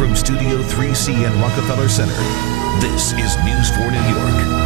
From Studio 3C and Rockefeller Center, this is News 4 New York.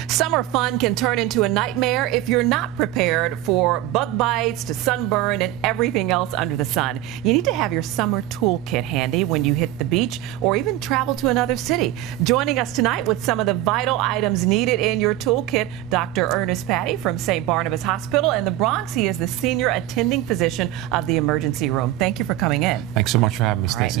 Summer fun can turn into a nightmare if you're not prepared for bug bites to sunburn and everything else under the sun. You need to have your summer toolkit handy when you hit the beach or even travel to another city. Joining us tonight with some of the vital items needed in your toolkit, Dr. Ernest Patti from St. Barnabas Hospital in the Bronx. He is the senior attending physician of the emergency room. Thank you for coming in. Thanks so much for having me, All right, Stacey.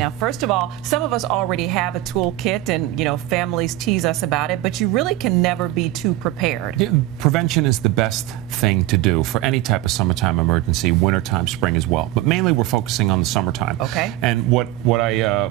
now, first of all, some of us already have a toolkit and, families tease us about it, but you really can never be too prepared. Yeah, prevention is the best thing to do for any type of summertime emergency, wintertime, spring as well. But mainly we're focusing on the summertime. Okay. And what I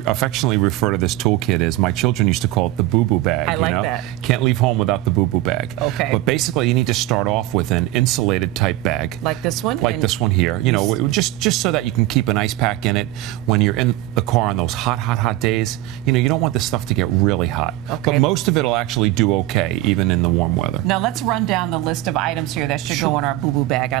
affectionately refer to this toolkit is, my children used to call it the boo-boo bag. I like that. Can't leave home without the boo-boo bag. Okay. But basically you need to start off with an insulated type bag. Like this one? Like this one here. Just so that you can keep an ice pack in it when you're in the car on those hot days. You don't want this stuff to get really hot. Okay. But most of it will actually do okay, even in the warm weather. Now let's run down the list of items here that should go in our boo-boo bag. I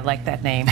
like that name.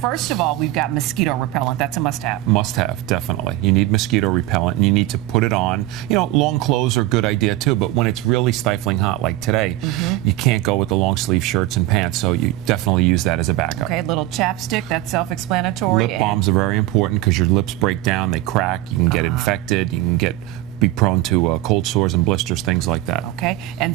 First of all, we've got mosquito repellent. That's a must-have. Must-have, definitely. You need mosquito repellent, and you need to put it on. Long clothes are a good idea too, but when it's really stifling hot like today, you can't go with the long sleeve shirts and pants, so you definitely use that as a backup. Okay, little chapstick, that's self-explanatory. Lip balms are very important because your lips break down, they crack, you can get infected, you can be prone to cold sores and blisters, things like that. Okay, and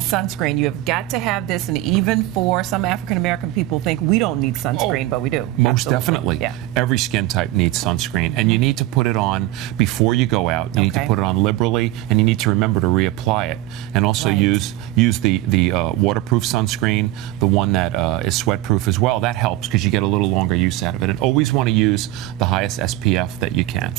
sunscreen. You have got to have this, and even for some African-American people think we don't need sunscreen, but we do. Most Absolutely. definitely. Yeah. Every skin type needs sunscreen, and you need to put it on before you go out. You need to put it on liberally, and you need to remember to reapply it. And also use the waterproof sunscreen, the one that is sweat-proof as well. That helps because you get a little longer use out of it. And always want to use the highest SPF that you can.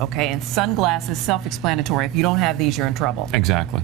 Okay, and sunglasses, self-explanatory. If you don't have these, you're in trouble. Exactly.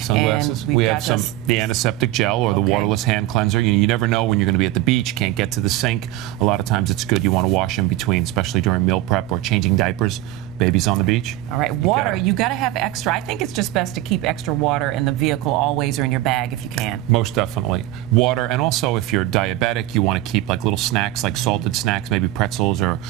Sunglasses. We have the antiseptic gel or the waterless hand cleanser. You never know when you're going to be at the beach, can't get to the sink. A lot of times it's good. You want to wash in between, especially during meal prep or changing diapers. Babies on the beach. All right, water, you got to have extra. I think it's just best to keep extra water in the vehicle always or in your bag if you can. Most definitely. Water, and also if you're diabetic, you want to keep like little snacks, like salted snacks, maybe pretzels or,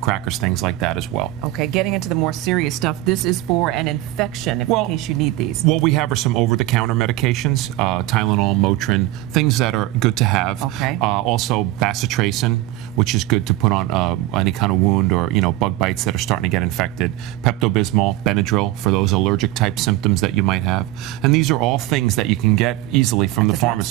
crackers, things like that as well. Okay, getting into the more serious stuff, this is for an infection in case you need these. What we have are some over-the-counter medications, Tylenol, Motrin, things that are good to have. Okay. Also bacitracin, which is good to put on any kind of wound or, bug bites that are starting to get infected. Pepto-Bismol, Benadryl for those allergic type symptoms that you might have. And these are all things that you can get easily from the pharmacy.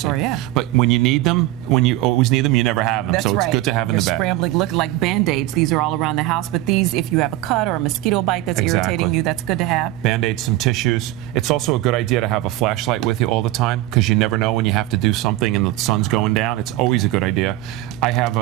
Store, yeah. But when you need them, when you always need them, you never have them. That's so it's good to have in the bag. Scrambling, looking like Band-Aids. These are all around the house. But these, if you have a cut or a mosquito bite that's irritating you, that's good to have. Band-Aids, some tissues. It's also a good idea to have a flashlight with you all the time because you never know when you have to do something and the sun's going down. It's always a good idea. I have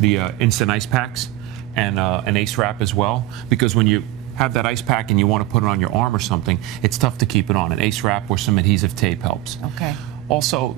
the instant ice packs and an ace wrap as well, because when you have that ice pack and you want to put it on your arm or something, it's tough to keep it on. An ace wrap or some adhesive tape helps. Okay. Also,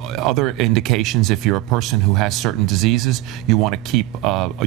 other indications, if you're a person who has certain diseases, you want to keep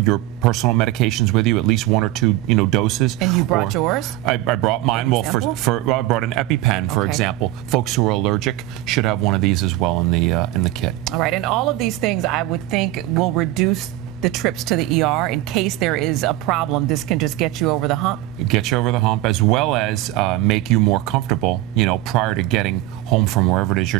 your personal medications with you, at least 1 or 2 doses. And you brought yours? I brought mine. Well, I brought an EpiPen, for example. Folks who are allergic should have one of these as well in the kit. All right, and all of these things I would think will reduce the trips to the ER in case there is a problem. This can just get you over the hump. Get you over the hump, as well as make you more comfortable, prior to getting home from wherever it is you're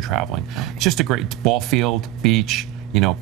traveling. Okay. It's just a great ball field, beach,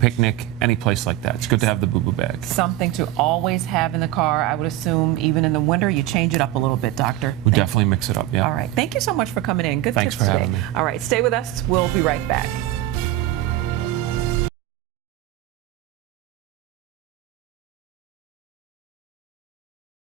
picnic, any place like that. It's good to have the boo-boo bag. Something to always have in the car. I would assume even in the winter, you change it up a little bit, Doctor. We definitely mix it up, yeah. All right. Thank you so much for coming in. Good Thanks tips for today. having me. All right. Stay with us. We'll be right back.